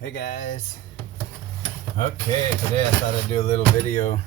Hey guys. Okay, today I thought I'd do a little video.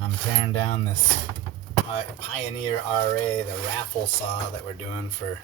I'm tearing down this Pioneer RA, the raffle saw that we're doing for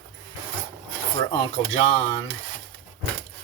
Uncle John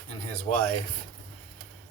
and his wife.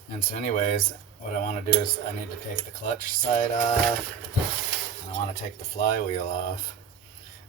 And so anyways, what I want to do is I need to take the clutch side off, and I want to take the flywheel off.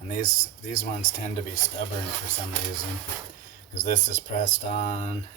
And these ones tend to be stubborn for some reason, because this is pressed on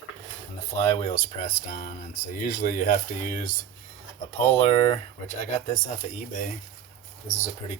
and the flywheel's pressed on, and so usually you have to use a puller, which I got this off of eBay. This is a pretty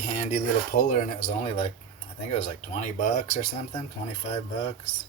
handy little puller, and it was only like, I think it was like 20 bucks or something, 25 bucks.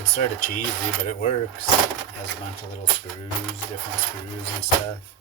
It's sort of cheesy, but it works. It has a bunch of little screws, different screws and stuff.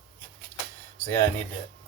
So yeah,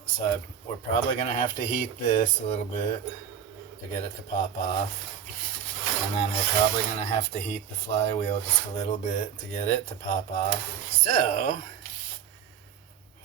so we're probably gonna have to heat this a little bit to get it to pop off. And then we're probably going to have to heat the flywheel just a little bit to get it to pop off. So,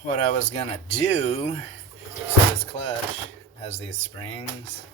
what I was going to do, so this clutch has these springs.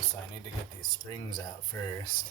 So I need to get these springs out first.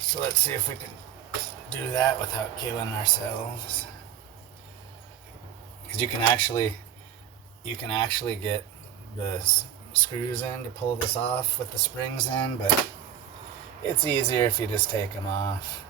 So let's see if we can do that without killing ourselves. Because you can actually get the screws in to pull this off with the springs in, but it's easier if you just take them off,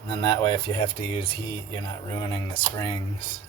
and then that way if you have to use heat, you're not ruining the springs.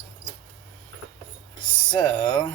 So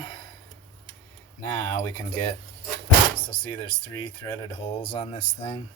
now we can see there's 3 threaded holes on this thing,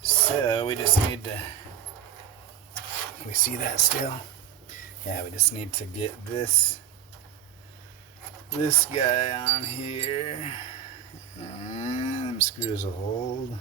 so we just need to, we see that still? Yeah, we just need to get this guy on here, and them screws will hold.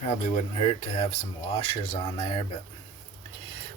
Probably wouldn't hurt to have some washers on there, but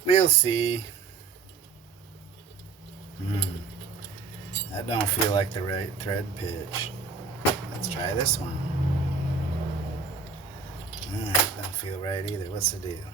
we'll see. That don't feel like the right thread pitch. Let's try this one. That don't feel right either. What's the deal?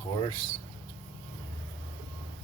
Coarse?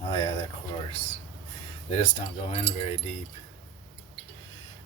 Oh yeah, they're coarse. They just don't go in very deep.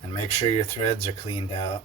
And make sure your threads are cleaned out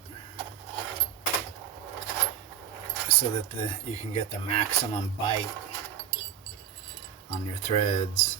so that you can get the maximum bite on your threads.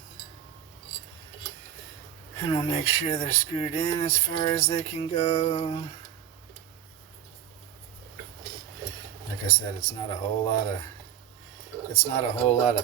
And we'll make sure they're screwed in as far as they can go. Like I said, it's not a whole lot of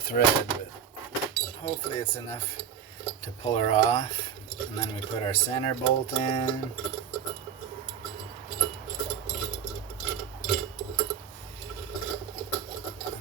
thread, but hopefully it's enough to pull her off. And then we put our center bolt in. And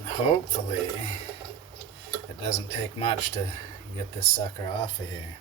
hopefully it doesn't take much to get this sucker off of here.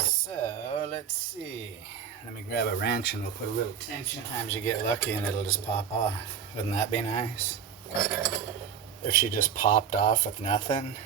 So let's see. Let me grab a wrench and we'll put a little tension. Sometimes you get lucky and it'll just pop off. Wouldn't that be nice? If she just popped off with nothing.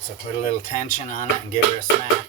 So put a little tension on it and give her a smack.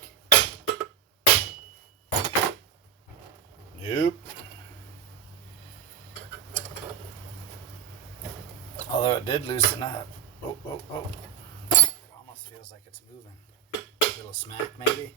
Nope. Although it did loosen up. Oh. It almost feels like it's moving. A little smack maybe.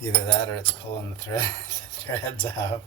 Either that or it's pulling the threads out.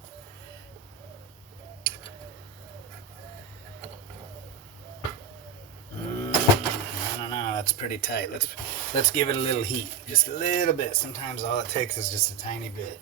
That's pretty tight. Let's give it a little heat, just a little bit. Sometimes all it takes is just a tiny bit.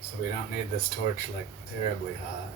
So we don't need this torch like terribly hot.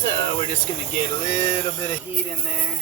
So we're just gonna get a little bit of heat in there.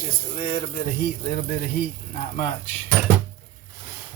Just a little bit of heat, not much. I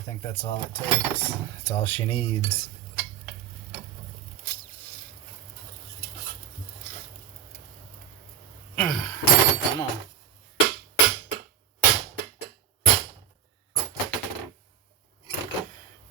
think that's all it takes. That's all she needs. Come on.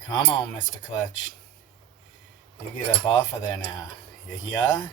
Come on, Mr. Clutch. You get up off of there now. You hear?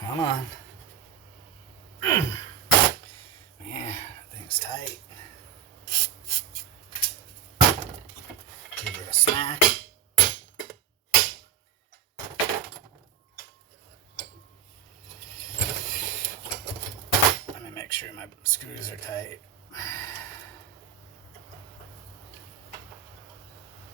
Come on. Man, that thing's tight. Give it a smack. Let me make sure my screws are tight.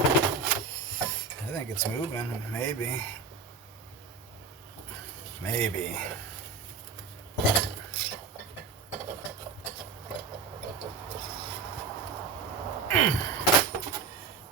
I think it's moving, maybe. Maybe. A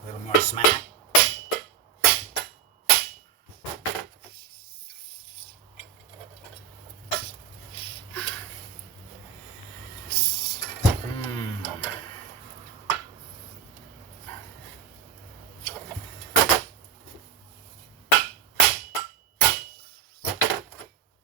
little more smack.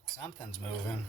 Something's moving.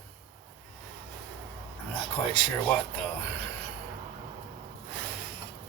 I'm not quite sure what though.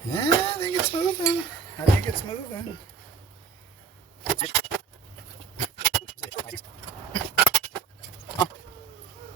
Yeah, I think it's moving. I think it's moving.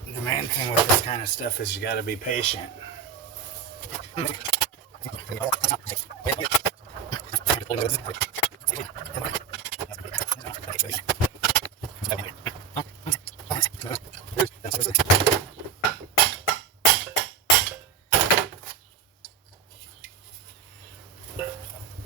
The main thing with this kind of stuff is you gotta be patient.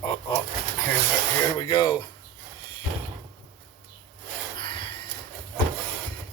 Oh, here we go.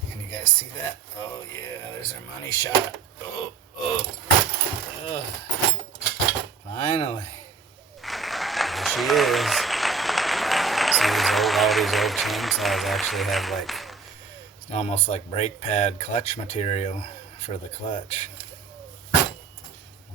Can you guys see that? Oh yeah, there's our money shot. Oh. Finally. There she is. See, all these old chainsaws actually have like, it's almost like brake pad clutch material for the clutch.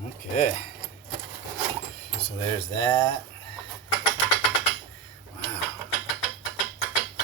Okay. So there's that. Wow.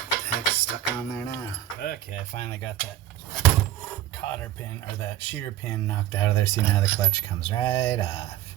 What the heck's stuck on there now? Okay, I finally got that cotter pin, or that shear pin knocked out of there. See, now the clutch comes right off.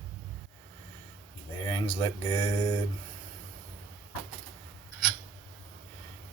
Bearings look good.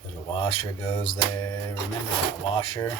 Little washer goes there. Remember, that washer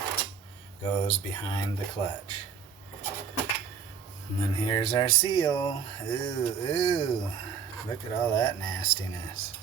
goes behind the clutch. And then here's our seal. Ooh. Look at all that nastiness.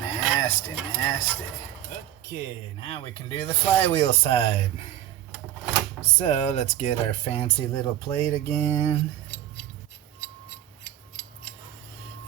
Nasty. Okay, now we can do the flywheel side. So let's get our fancy little plate again.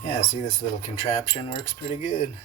Yeah, see, this little contraption works pretty good.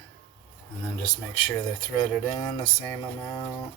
And then just make sure they're threaded in the same amount.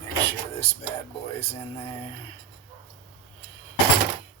Make sure this bad boy's in there.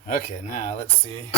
Okay, now let's see.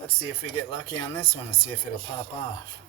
Let's see if we get lucky on this one and see if it'll pop off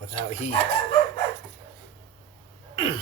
without heat. Give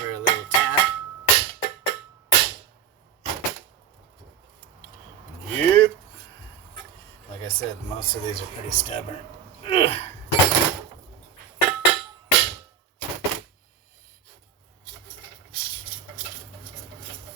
her a little tap. Yep. Like I said, most of these are pretty stubborn.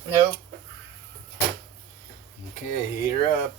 Nope. Okay, heat her up.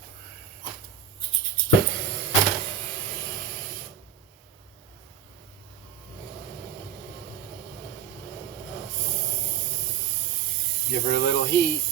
Give her a little heat.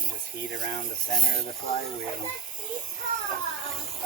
And just heat around the center of the flywheel.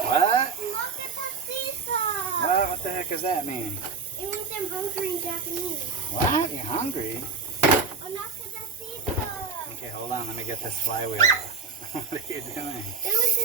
What? Look at the seesaw. What the heck does that mean? It was I'm hungry in Japanese. What? You're hungry? Oh, look at the seesaw. Okay, hold on. Let me get this flywheel off. What are you doing? It was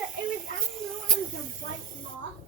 I don't know, it was a white moth.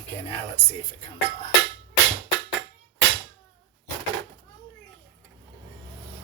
Okay, now let's see if it comes off.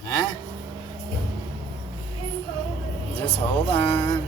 Huh? I'm hungry. Just hold on.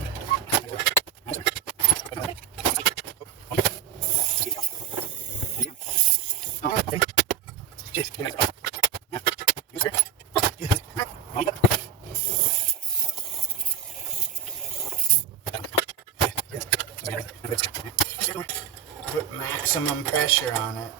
put maximum pressure on it.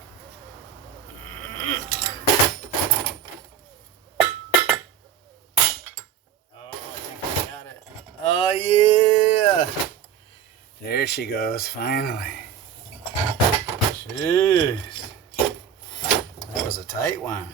Oh, I think I got it. Oh yeah! There she goes, finally. Jeez. That was a tight one.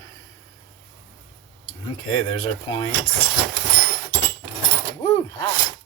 Okay, there's our points. Woo! Hot.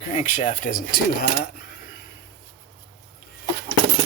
Crankshaft isn't too hot.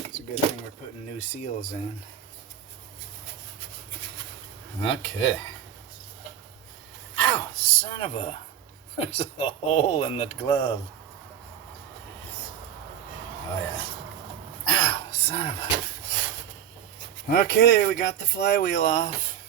It's a good thing we're putting new seals in. Okay. Ow! Son of a... There's a hole in the glove. Oh yeah. Ow! Son of a... Okay, we got the flywheel off.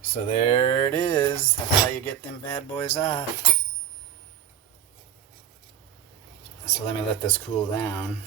So there it is. That's how you get them bad boys off. So let me let this cool down.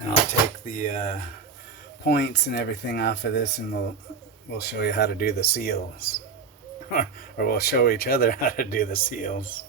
And I'll take the points and everything off of this, and we'll show you how to do the seals. Or we'll show each other how to do the seals.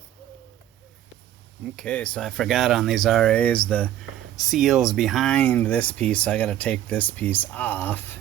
Okay, so I forgot on these RAs the seals behind this piece. So I got to take this piece off.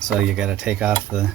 So you got to take off the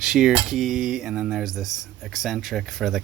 shear key, and then there's this eccentric for the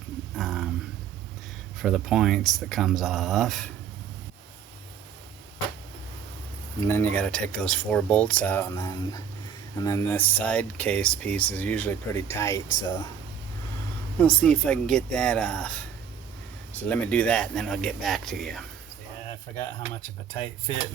points that comes off. And then you got to take those 4 bolts out, and then this side case piece is usually pretty tight, so we'll see if I can get that off. So let me do that, and then I'll get back to you. Yeah, I forgot how much of a tight fit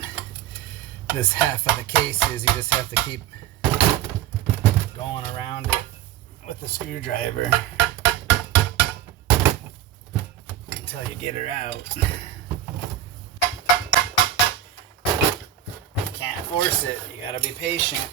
this half of the case is. You just have to keep going around it with the screwdriver until you get her out. You can't force it, you gotta be patient.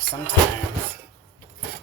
Sometimes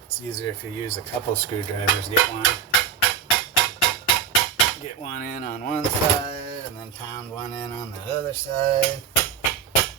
it's easier if you use a couple screwdrivers. Get one in on one side and then pound one in on the other side.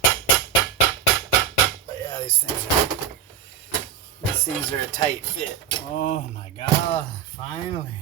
But yeah, these things are a tight fit. Oh my god, finally.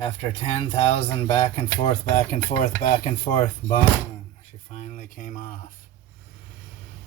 After 10,000 back and forth, boom, she finally came off.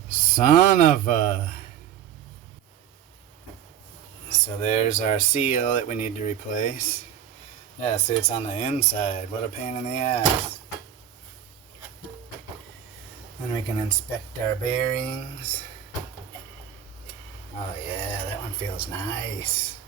Son of a... So there's our seal that we need to replace. Yeah, see, it's on the inside. What a pain in the ass. Then we can inspect our bearings. Oh yeah, that one feels nice.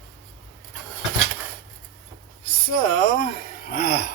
So, wow,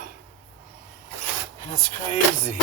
that's crazy.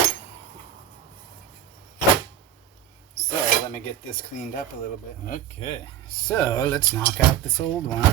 So let me get this cleaned up a little bit. Okay, so let's knock out this old one.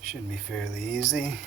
Should be fairly easy.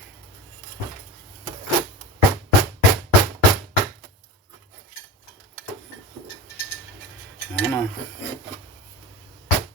Come on.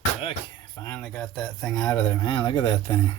Okay, finally got that thing out of there. Man, look at that thing.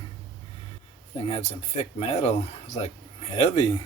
Thing had some thick metal. It was like heavy.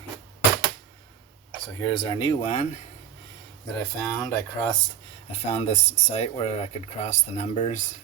So here's our new one that I found. I found this site where I could cross the numbers.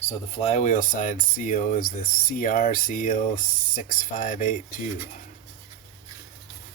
So the flywheel side seal is this CR seal 6582.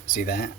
See that?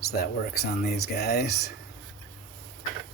So that works on these guys.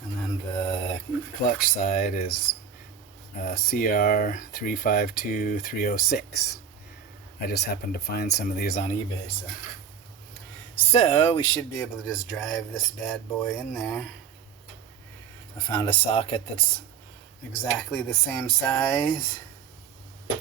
And then the clutch side is CR 352306. I just happened to find some of these on eBay. So we should be able to just drive this bad boy in there. I found a socket that's exactly the same size. So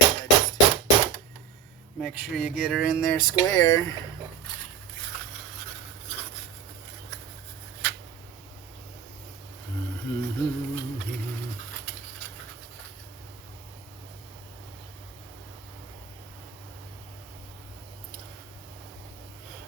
yeah, just make sure you get her in there square.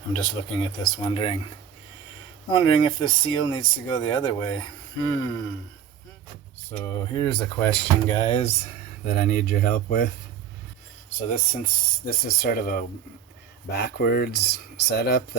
I'm just looking at this wondering Wondering if this seal needs to go the other way. So here's a question, guys, that I need your help with. So since this is sort of a backwards setup,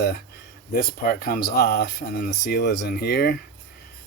this part comes off and then the seal is in here.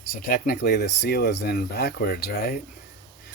So technically the seal is in backwards, right?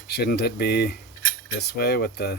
Shouldn't it be this way with the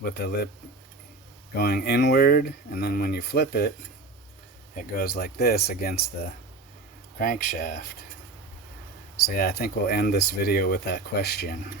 lip going inward, and then when you flip it, it goes like this against the crankshaft? So yeah, I think we'll end this video with that question,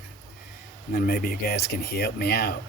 and then maybe you guys can help me out.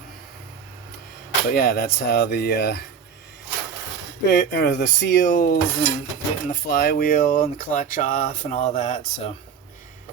But yeah, that's how the seals and getting the flywheel and the clutch off and all that. So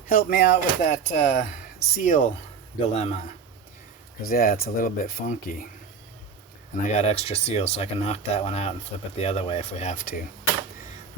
help me out with that seal dilemma, because yeah, it's a little bit funky, and I got extra seals so I can knock that one out and flip it the other way if we have to.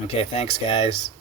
Okay, thanks guys.